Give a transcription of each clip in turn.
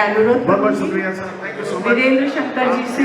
मैं अनुरोध बहुत शुक्रिया sir, thank you so much. Virendra Shankar ji से,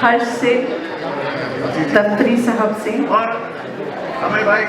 हर्ष से, दफ्तरी साहब से और हमें भाई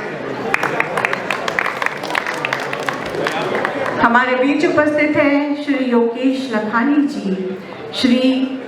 हमारे बीच उपस्थित हैं श्री योगेश लखानी जी, श्री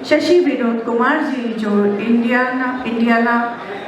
शशि विनोद कुमार जी जो इंडियाना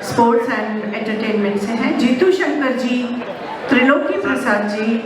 स्पोर्ट्स एंड एंटरटेनमेंट से हैं, जीतू शंकर जी, त्रिलोकी प्रसाद जी,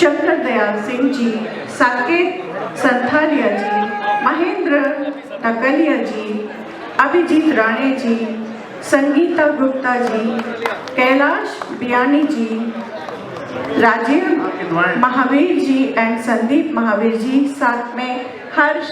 शंकर दयाल सिंह जी, साकेत संथालिया जी, महेंद्र टकलिया जी, अभिजीत राणे जी, संगीता गुप्ता जी, कैलाश बियानी जी, राजीव महावीर जी एंड संदीप महावीर जी, साथ में हर्ष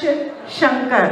शंकर।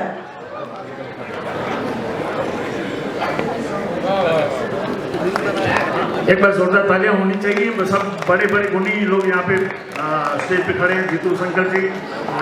एक बार जोरदार तालियां होनी चाहिए। सब बड़े बड़े गुणी लोग यहाँ पे स्टेज पे खड़े हैं। जीतू शंकर जी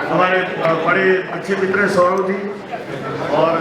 हमारे बड़े अच्छे मित्र हैं, सौरभ जी, और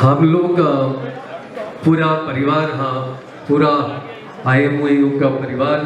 हम लोग पूरा परिवार, हाँ पूरा IMOU का परिवार,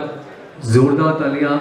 जोरदार तालियां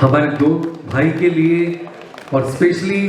हमारे दो भाई के लिए और स्पेशली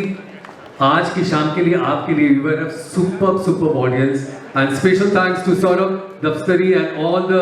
आज की शाम के लिए, आपके लिए। You were a super audience and special thanks to Saurabh Daftari and all the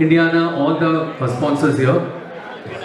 Indiana, all the sponsors here,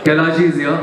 Kailash ji is here.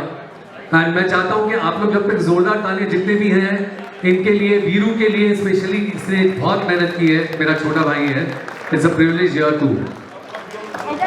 And मैं चाहता हूं कि आप लोग जब तक जोरदार तालियां जितने भी हैं इनके लिए, वीरू के लिए स्पेशली, इसने बहुत मेहनत की है, मेरा छोटा भाई है, it's a privilege here too.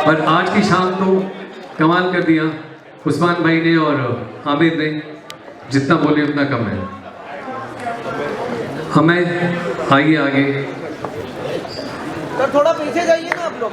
और आज की शाम तो कमाल कर दिया उस्मान भाई ने और आमिर ने, जितना बोले उतना कम है। हमें आइए आगे, थोड़ा पीछे जाइए ना आप लोग।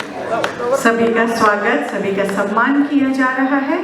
सभी का स्वागत, सभी का सम्मान किया जा रहा है।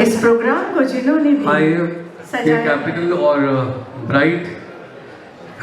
इस प्रोग्राम को जिन्होंने भी सजाया, कैपिटल और ब्राइट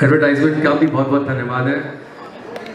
एडवर्टाइजमेंट का भी बहुत बहुत धन्यवाद है।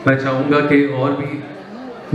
मैं चाहूँगा कि और भी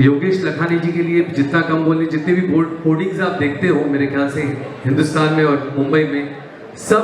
योगेश लखानी जी के लिए जितना कम बोले, जितने भी होर्डिंग्स आप देखते हो मेरे ख्याल से हिंदुस्तान में और मुंबई में सब,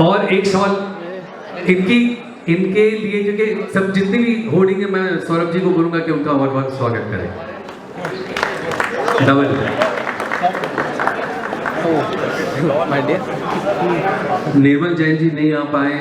और एक सवाल इनके लिए, क्योंकि सब जितनी भी होर्डिंग है, मैं सौरभ जी को बोलूँगा कि उनका बहुत बहुत स्वागत करें। डबल निर्मल जैन जी नहीं आ पाए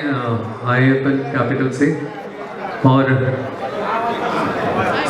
IIFL कैपिटल से, और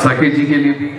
साकेत जी के लिए भी,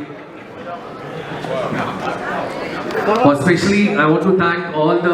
और specially I want to thank all the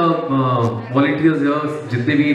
volunteers here जितने भी,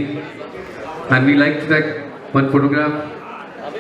and we like to take one photograph.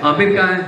Aamir का है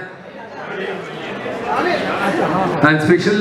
एंड स्पेशल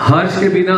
हर्ष के बिना।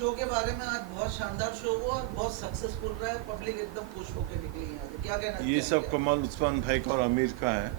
शो के बारे में आज बहुत शानदार शो हुआ और बहुत सक्सेसफुल रहा है, पब्लिक एकदम खुश होकर निकली यहाँ से। क्या कहना ये सब कमाल उस्मान भाई का और आमिर का है।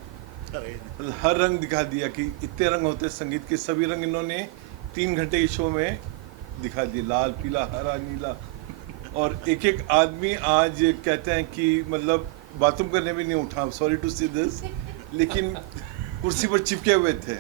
हर रंग दिखा दिया कि इतने रंग होते हैं संगीत के, सभी रंग इन्होंने 3 घंटे के शो में दिखा दिए, लाल पीला हरा नीला। और एक एक आदमी आज कहते हैं कि मतलब बाथरूम करने भी नहीं उठा, सॉरी टू सी दिस, लेकिन कुर्सी पर चिपके हुए थे,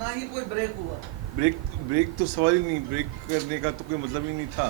ना ही कोई ब्रेक हुआ। ब्रेक तो सवाल ही नहीं, ब्रेक करने का तो कोई मतलब ही नहीं था,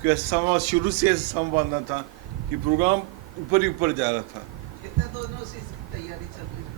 क्योंकि समा शुरू से ऐसा सम बांधना था कि प्रोग्राम ऊपर ही ऊपर जा रहा था। कितने दोनों से तैयारी चल रही है?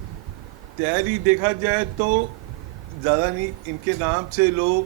तैयारी देखा जाए तो ज़्यादा नहीं, इनके नाम से लोग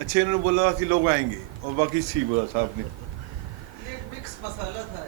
अच्छे, इन्होंने बोला कि लोग आएंगे, और बाकी सी बोला था आपने। ये एक मिक्स मसाला था,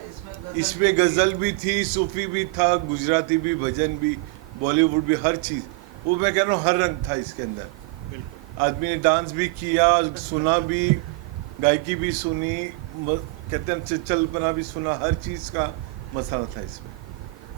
इसमें गज़ल भी थी, सूफी भी था, गुजराती भी, भजन भी, बॉलीवुड भी, हर चीज़। वो मैं कह रहा हूँ हर रंग था इसके अंदर। आदमी ने डांस भी किया, सुना भी, गायकी भी सुनी, कहते हैं चलपना भी सुना, हर चीज़ का मसाला था इसमें।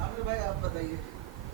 आमिर भाई आप बताइए,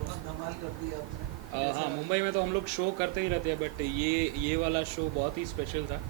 बहुत धमाल कर दिया आपने। हाँ, मुंबई में तो हम लोग शो करते ही रहते हैं, बट ये वाला शो बहुत ही स्पेशल था।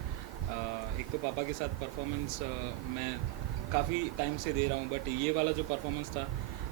एक तो पापा के साथ परफॉर्मेंस मैं काफ़ी टाइम से दे रहा हूँ, बट ये वाला जो परफॉर्मेंस था,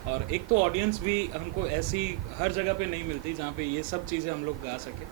और एक तो ऑडियंस भी हमको ऐसी हर जगह पे नहीं मिलती जहाँ पे ये सब चीज़ें हम लोग गा सके।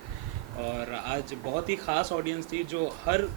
और आज बहुत ही ख़ास ऑडियंस थी जो हर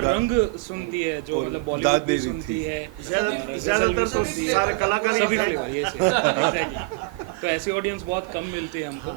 रंग सुनती है, जो मतलब बॉलीवुड भी सुनती है, ज़्यादातर तो सारे कलाकार सभी फ्लेवर ये exactly। तो ऐसी ऑडियंस बहुत कम मिलती है हमको,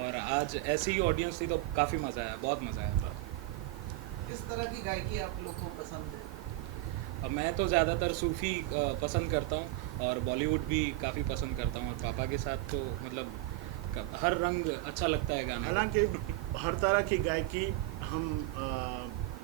और आज ऐसी ही ऑडियंस थी तो काफ़ी मज़ा आया, बहुत मज़ा आया था। किस तरह की गायकी आप लोग को पसंद है? मैं तो ज़्यादातर सूफ़ी पसंद करता हूँ, और बॉलीवुड भी काफ़ी पसंद करता हूँ, और पापा के साथ तो मतलब हर रंग अच्छा लगता है गाना। हालांकि हर तरह की गायकी हम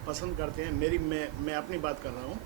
पसंद करते हैं। मैं अपनी बात कर रहा हूँ,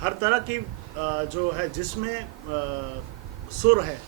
हर तरह की जो है जिसमें सुर है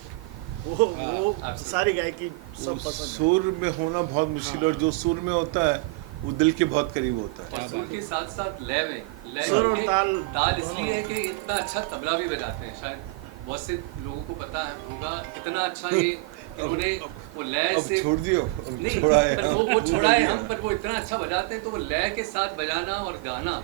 वो सारी गायकी सब पसंद है। सुर में होना बहुत मुश्किल है, और जो सुर में होता है वो दिल के बहुत करीब होता है। और सुर के साथ साथ लय में, लय सुर और में ताल इसलिए है कि इतना अच्छा तबला भी बजाते हैं। शायद बहुत से लोगों को पता है होगा कितना अच्छा ये इन्होंने वो लय अब से छोड़ दियो, अब नहीं, छोड़ा है पर वो छोड़ा है हम, पर वो इतना अच्छा बजाते हैं तो वो लय के साथ बजाना और गाना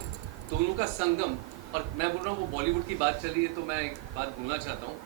दोनों का संगम। और मैं बोल रहा हूँ वो बॉलीवुड की बात चली है तो मैं एक बात बोलना चाहता हूँ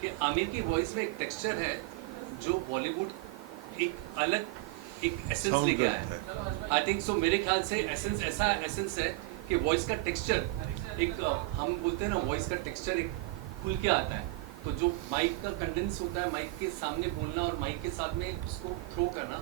कि आमिर की वॉइस में एक टेक्सचर है जो बॉलीवुड एक अलग एक एसेंस Sound लेके आया करता है। आई थिंक सो, मेरे ख्याल से एसेंस ऐसा एसेंस है कि वॉइस का टेक्सचर एक हम बोलते हैं ना, वॉइस का टेक्सचर एक खुल के आता है। तो जो माइक का कंडेंस होता है, माइक के सामने बोलना और माइक के साथ में उसको थ्रो करना,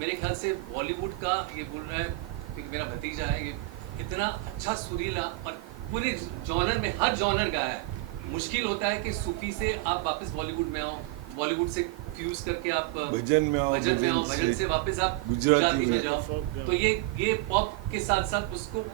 मेरे ख्याल से बॉलीवुड का ये बोल रहा है कि मेरा भतीजा है, ये इतना अच्छा सुरीला और पूरे जॉनर में हर जॉनर गाया है। मुश्किल होता है कि सूफी से आप वापस बॉलीवुड में आओ, बॉलीवुड से फ्यूज करके आप भजन में आओ, भजन से वापस आप गुजराती में जाओ। तो ये पॉप के साथ साथ उसको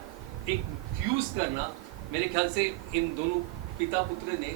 एक फ्यूज करना, मेरे ख्याल से इन दोनों पिता पुत्र ने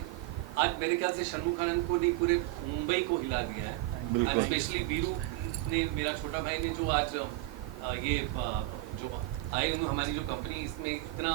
आज मेरे ख्याल से शन्मुख आनंद को नहीं पूरे मुंबई को हिला दिया है। बिल्कुल। स्पेशली वीरू ने, मेरा छोटा भाई ने, जो आज ये जो आए उन्होंने हमारी जो कंपनी इसमें इतना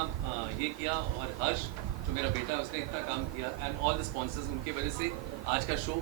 ये किया, और हर्ष जो मेरा बेटा है उसने इतना काम किया, एंड ऑल द स्पॉन्सर्स, उनके वजह से आज का शो।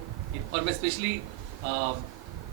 और मैं स्पेशली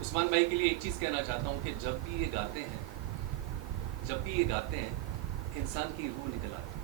उस्मान भाई के लिए एक चीज़ कहना चाहता हूँ कि जब भी ये गाते हैं इंसान की रूह निकल आती है।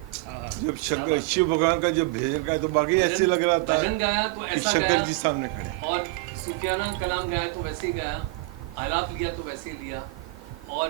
जब शंकर शिव भगवान का जब भजन गाया तो बाकी ऐसे लग रहा था भजन गाया तो कि ऐसा शंकर गाया, जी सामने खड़े। और सूफियाना कलाम गाया तो वैसे ही गाया, आलाप लिया तो वैसे ही लिया, और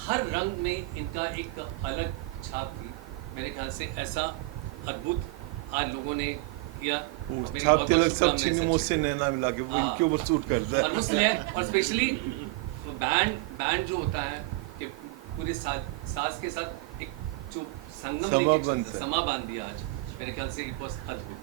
हर रंग में इनका एक अलग छाप थी। मेरे ख्याल से ऐसा अद्भुत आज लोगों ने किया। मेरी छाप बहुत-बहुत तिलक सब शुभकामनाएं चीनी मुझसे नैना मिला के वो इनके ऊपर सूट करता है। और उसलिए, और स्पेशली बैंड जो होता है कि पूरे साज के साथ एक जो संगम समा लेके बनता है। समा बांध दिया आज, मेरे ख्याल से इट वाज अद्भुत।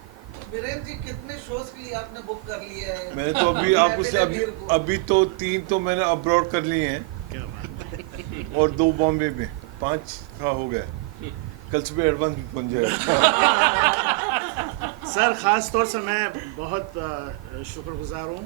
वीरेंद्र जी कितने शोज के लिए आपने बुक कर लिए हैं? मैंने तो अभी आपको से अभी तो 3 तो मैंने अब्रॉड कर लिए हैं, क्या बात है। और 2 बॉम्बे में, 5 का हो गया। कल सुबह एडवांस भी पहुंच जाएगा। सर ख़ास तौर से मैं बहुत शुक्रगुजार हूँ,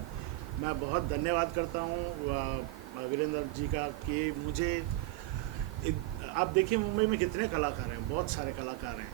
मैं बहुत धन्यवाद करता हूँ वीरेंद्र जी का कि मुझे आप देखिए मुंबई में कितने कलाकार हैं, बहुत सारे कलाकार हैं,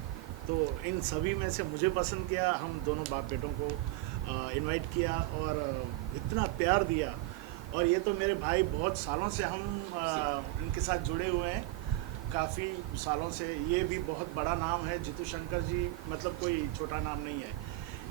तो इन सभी में से मुझे पसंद किया, हम दोनों बाप बेटों को इनवाइट किया और इतना प्यार दिया। और ये तो मेरे भाई बहुत सालों से हम इनके साथ जुड़े हुए हैं, काफ़ी सालों से। ये भी बहुत बड़ा नाम है, जीतू शंकर जी मतलब कोई छोटा नाम नहीं है।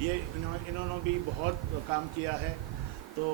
ये इन्होंने भी बहुत काम किया है। तो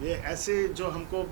ये ऐसे जो हमको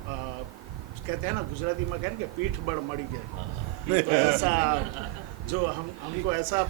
कहते हैं ना गुजराती में कहते हैं कि पीठ बड़ मड़ी गए, तो ऐसा जो हमको ऐसा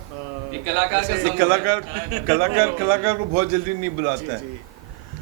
कलाकार को बहुत जल्दी नहीं बुलाता है।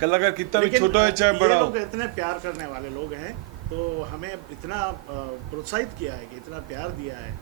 कलाकार कितना भी छोटा है चाहे बड़ा हो, लोग इतने प्यार करने वाले लोग हैं, तो हमें इतना प्रोत्साहित किया है कि इतना प्यार दिया है।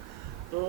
तो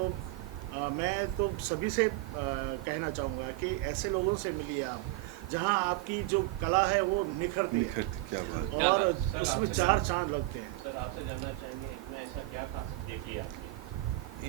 मैं तो सभी से कहना चाहूँगा कि ऐसे लोगों से मिलिए आप, जहाँ आपकी जो कला है वो निखरती है, क्या बात। और उसमें 4 चांद लगते हैं। सर आपसे जानना चाहेंगे इनमें ऐसा क्या खासियत देखी आपने?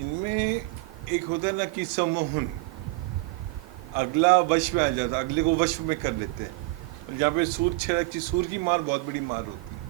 इनमें एक होता है ना कि सम्मोहन, अगला वश में आ जाता, अगले को वश में कर लेते हैं। जहाँ पे सूर छिड़कती, सूर की मार बहुत बड़ी मार होती है,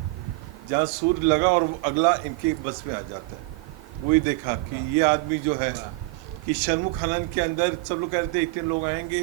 जहाँ सूर लगा और अगला इनके बस में आ जाता है। वही देखा कि ये आदमी जो है कि शन्मुख आनंद के अंदर सब लोग कहते हैं इतने लोग आएंगे,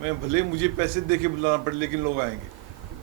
मैं भले मुझे पैसे दे के बुलाना पड़े लेकिन लोग आएंगे,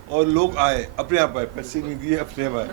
और लोग आए, अपने आप आए, पैसे नहीं दिए, अपने आप आए।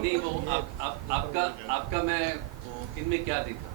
नहीं वो आपका मैं इनमें क्या देखा,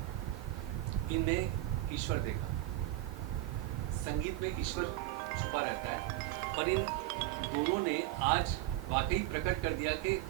इनमें ईश्वर देखा। संगीत में ईश्वर छुपा रहता है, और इन दोनों ने आज वाकई प्रकट कर दिया कि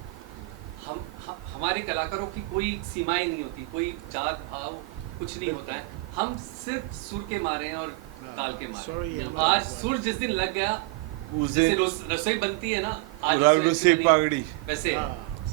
हमारे कलाकारों की कोई सीमाएं नहीं होती, कोई जात भाव कुछ नहीं होता है। हम सिर्फ सुर के मारे हैं और ताल के मारे। आज सुर जिस दिन लग गया, जैसे रसोई बनती है ना, आज से पागड़ी वैसे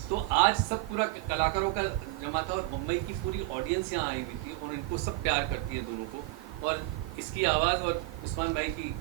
तो आज सब पूरा कलाकारों का जमा था, और मुंबई की पूरी ऑडियंस यहाँ आई हुई थी, और इनको सब प्यार करती है दोनों को। और इसकी आवाज़ और उस्मान भाई की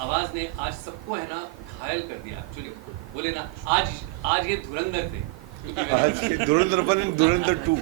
आवाज़ ने आज सबको है ना घायल कर दिया। एक्चुअली बोले ना, आज ये धुरंधर थे, आज के धुरंधर 1 और धुरंधर 2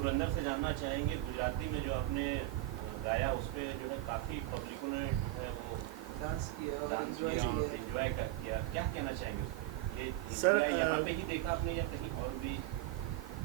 सुरेंद्र से जानना चाहेंगे, गुजराती में जो आपने गाया उस पर जो है काफ़ी पब्लिकों ने जो है वो डांस किया और डांस एंजॉय किया, किया। एंजॉय किया, क्या कहना चाहेंगे उस पर? ये सर, यहाँ पे ही देखा आपने या कहीं और भी?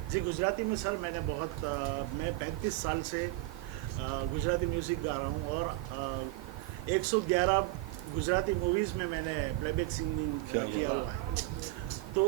जी, गुजराती में सर मैंने मैं 35 साल से गुजराती म्यूज़िक गा रहा हूँ और 111 गुजराती मूवीज़ में मैंने प्लेबैक सिंगिंग किया हुआ है। तो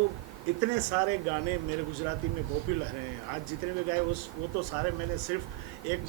इतने सारे गाने मेरे गुजराती में पॉपुलर हैं। आज जितने भी गाए वो तो सारे मैंने सिर्फ एक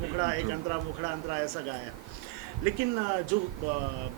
मुखड़ा एक अंतरा मुखड़ा अंतरा ऐसा गाया। लेकिन जो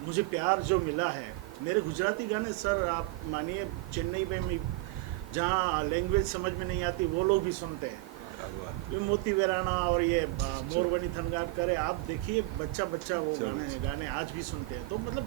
मुझे प्यार जो मिला है मेरे गुजराती गाने, सर आप मानिए चेन्नई में जहाँ लैंग्वेज समझ में नहीं आती वो लोग भी सुनते हैं। ये मोती वेराना और ये मोरवनी थनगाट करे, आप देखिए बच्चा वो गाने आज भी सुनते हैं। तो मतलब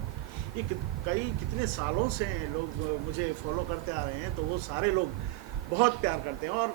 ये कितने सालों से लोग मुझे फॉलो करते आ रहे हैं, तो वो सारे लोग बहुत प्यार करते हैं। और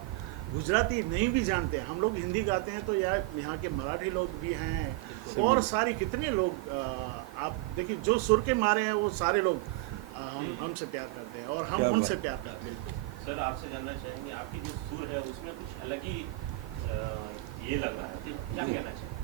गुजराती नहीं भी जानते हैं, हम लोग हिंदी गाते हैं तो यहाँ के मराठी लोग भी हैं और सारी कितने लोग आप देखिए जो सुर के मारे हैं वो सारे लोग हमसे प्यार करते हैं और हम उनसे प्यार करते हैं। सर आपसे जानना चाहेंगे, आपकी जो सुर है उसमें कुछ अलग ही ये लग रहा है, क्या कहना चाहेंगे?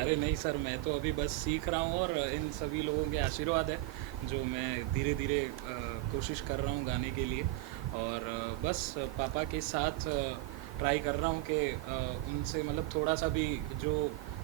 अरे नहीं सर, मैं तो अभी बस सीख रहा हूँ और इन सभी लोगों के आशीर्वाद है जो मैं धीरे धीरे कोशिश कर रहा हूँ गाने के लिए। और बस पापा के साथ ट्राई कर रहा हूँ कि उनसे मतलब थोड़ा सा भी जो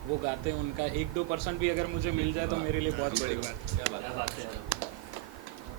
वो गाते हैं उनका 1-2% भी अगर मुझे मिल जाए तो मेरे लिए बहुत बड़ी बात है। क्या बात है।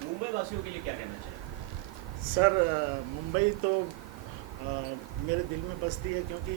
मुंबई वासियों के लिए क्या कहना चाहिए? सर मुंबई तो मेरे दिल में बसती है क्योंकि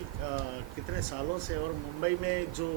कितने सालों से, और मुंबई में जो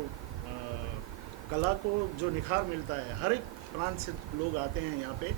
कला को जो निखार मिलता है, हर एक प्रांत से लोग आते हैं यहाँ पे,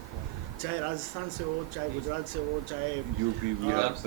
चाहे राजस्थान से हो, चाहे गुजरात से हो, चाहे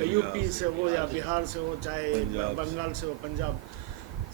यूपी से हो या बिहार से हो, चाहे बंगाल से हो, पंजाब,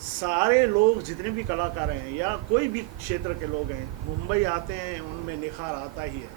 सारे लोग जितने भी कलाकार हैं या कोई भी क्षेत्र के लोग हैं मुंबई आते हैं, उनमें निखार आता ही है।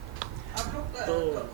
आप लोग तो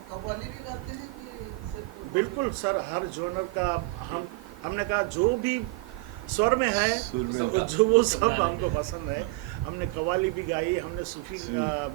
कव्वाली भी गाते हैं कि सिर्फ? बिल्कुल सर, हर जोनर का हमने कहा जो भी स्वर में है जो वो सब हमको पसंद है। हमने कव्वाली भी गाई, हमने सूफी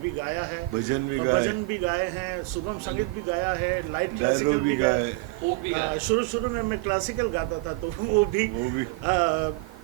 भी गाया है, भजन भी गाए हैं, सुगम संगीत भी गाया है, लाइट क्लासिकल भी गाए। शुरू में मैं क्लासिकल गाता था तो वो भी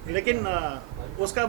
लेकिन उसका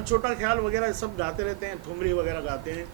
छोटा ख्याल वगैरह सब गाते रहते हैं, ठुमरी वगैरह गाते हैं।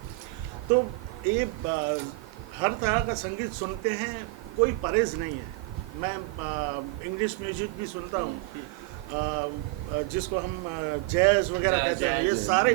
तो ये हर तरह का संगीत सुनते हैं, कोई परहेज नहीं है। मैं इंग्लिश म्यूजिक भी सुनता हूँ, जिसको हम जैज वगैरह कहते हैं। ये सारे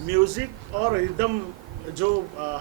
म्यूजिक और रिदम जो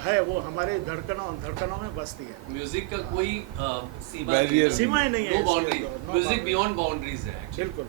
है वो हमारे धड़कनों में बसती है। म्यूजिक का कोई सीमाएं नहीं है, म्यूजिक बियॉन्ड बाउंड्रीज है बिल्कुल,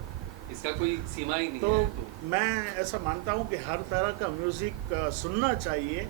इसका कोई सीमा ही नहीं तो है। मैं ऐसा मानता हूँ कि हर तरह का म्यूजिक सुनना चाहिए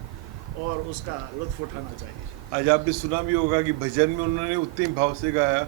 और उसका लुत्फ उठाना चाहिए। आज आपने सुना भी होगा कि भजन में उन्होंने उतने भाव से गाया,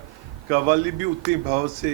कव्वाली भी उतने भाव से,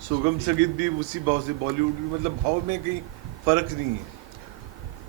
सुगम संगीत भी उसी भाव से, बॉलीवुड भी, मतलब भाव में कहीं फर्क नहीं है,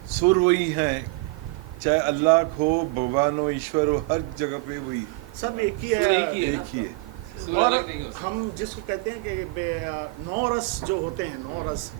सुर वही है, चाहे अल्लाह हो, भगवान हो, ईश्वर हो, हर जगह पे वही सब एक ही है, एक ही है। और हम जिसको कहते हैं कि 9 रस जो होते हैं, 9 रस,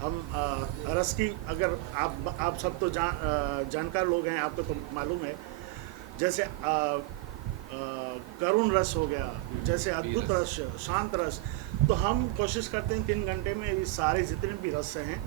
हम रस की, अगर आप सब तो जानकार लोग हैं, आपको तो मालूम है, जैसे करुण रस हो गया, जैसे अद्भुत रस, शांत रस, तो हम कोशिश करते हैं 3 घंटे में ये सारे जितने भी रस हैं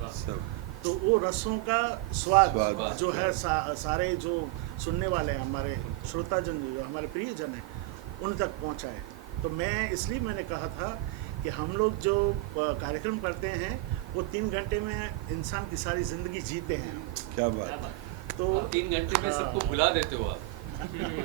तो वो रसों का स्वाद जो है सारे जो सुनने वाले हैं, हमारे श्रोताजन जो हमारे प्रियजन हैं, उन तक पहुंचाए। तो मैंने कहा था कि हम लोग जो कार्यक्रम करते हैं वो 3 घंटे में इंसान की सारी जिंदगी जीते हैं। क्या बात। तो 3 घंटे में सबको भुला देते हो आप।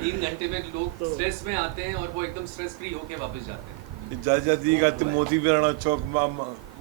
3 घंटे में लोग स्ट्रेस में आते हैं और वो एकदम स्ट्रेस फ्री होके वापस जाते हैं। जाते ये गाते मोती वेराना चौक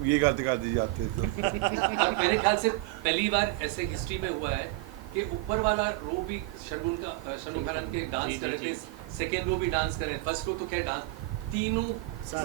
ये गाते जाते तो मेरे ख्याल से पहली बार ऐसे हिस्ट्री में हुआ है कि ऊपर वाला रो भी शर्मुखा के डांस कर रहे थे, सेकेंड रो भी डांस कर रहे थे, फर्स्ट रो तो क्या डांस, तीनों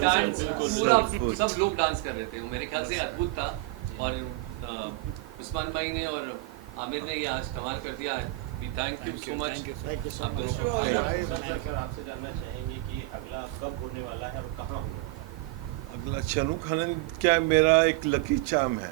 डांस पूरा सब लोग डांस कर रहे थे। मेरे ख्याल से अद्भुत था और उस्मान भाई ने और आमिर ने ये आज कमाल कर दिया। Thank you so much. आप दोनों को आपसे जानना चाहेंगे कि अगला कब होने वाला है और कहाँ होने वाला है? अगला शनुख आनंद क्या मेरा एक लकी चार्म है,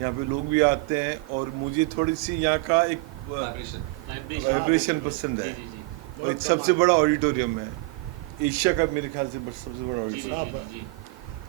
यहाँ पे लोग भी आते हैं और मुझे थोड़ी सी यहाँ का एक वाइब्रेशन पसंद है। और सबसे बड़ा ऑडिटोरियम है एशिया का, मेरे ख्याल से सबसे बड़ा ऑडिटोरियम।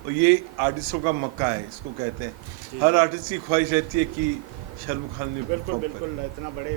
और ये आर्टिस्टों का मक्का है, इसको कहते हैं। हर आर्टिस्ट की ख्वाहिश रहती है कि शाहरुख खान ने बिल्कुल perform करे। बिल्कुल इतना बड़े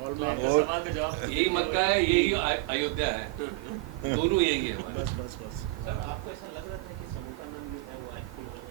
हॉल में आपका और- सवाल का जवाब यही मक्का है, यही अयोध्या है, दोनों यही है हमारे। बस सर आपको ऐसा लग रहा था कि समूह का नाम जो है वो आईफुल हो गया?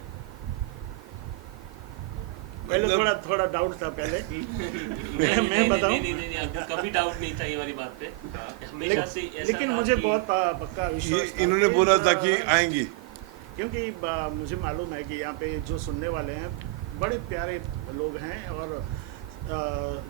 पहले मतलब- थोड़ा डाउट था पहले मैं बताऊं नहीं, आपको कभी डाउट नहीं था ये वाली बात पे। हमेशा से ऐसा लेकिन था मुझे कि- बहुत पक्का विश्वास था इन्होंने कि, बोला था कि आएंगे। क्योंकि मुझे मालूम है कि यहाँ पे जो सुनने वाले हैं बड़े प्यारे लोग हैं और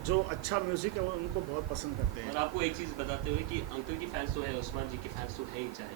जो अच्छा म्यूजिक है वो उनको बहुत पसंद करते और हैं। आपको एक चीज बताते हुए कि अंकल की फैंस तो है, उस्मान जी के फैंस तो है ही, चाहे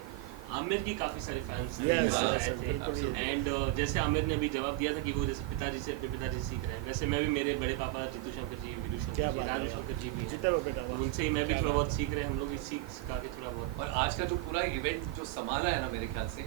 आमिर की काफी सारे फैंस Yes, yes, बिल्कुल ये। एंड जैसे आमिर ने अभी जवाब दिया था कि वो जैसे पिताजी से अपने पिताजी सीख रहे हैं, वैसे मैं भी मेरे बड़े पापा जीतू शंकर जी, विदु क्या शंकर जी, बात है राजू यार। शंकर जी भी हैं, जीते रहो बेटा तो वाह। उनसे ही मैं भी थोड़ा बहुत सीख रहे हैं, हम लोग भी सीख सिखा के थोड़ा बहुत। और आज का जो पूरा इवेंट जो संभाला है ना, मेरे ख्याल से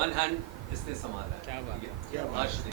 वन हैंड इसने संभाला है। क्या बात है, क्या बात हर्ष ने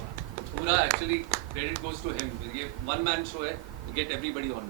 पूरा actually credit goes to him. ये वन मैन शो है, गेट एवरीबॉडी ऑन।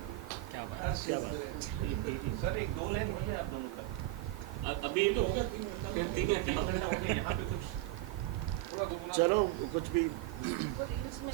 क्या बात है। क्या बात है। सर एक दो लाइन हो जाए आप दोनों का। अभी तो ठीक है, यहाँ पे कुछ चलो कुछ भी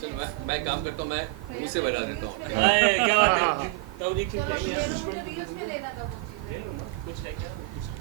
चलो मैं काम करता हूँ, मैं मुंह से बजा देता हूँ। क्या बात हाँ, है। हाँ। तो जी चलो मुझे रील्स में लेना था वो चीज़ें। कुछ है क्या?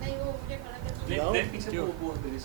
नहीं वो मुझे खड़ा कर लाओ। पीछे वो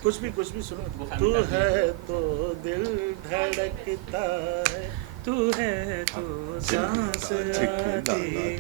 कुछ भी सुनो। वो तू family है तो दिल धड़कता है, तू है तो सांस आती है,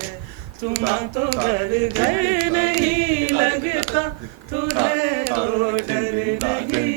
तू ना तो घर घर नहीं लगता, तू है तो डर नहीं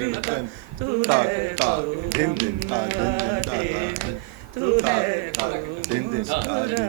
लगता, तू है तो दिन आते हैं, तू है तो मुस्कुराते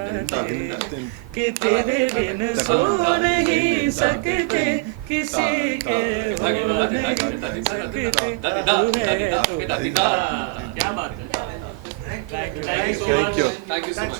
हैं, कि तेरे बिन सो नहीं सकते, किसी के हो नहीं सकते, तू है तो क्या बात है। Thank you so Thank you. Much. Thank you so much.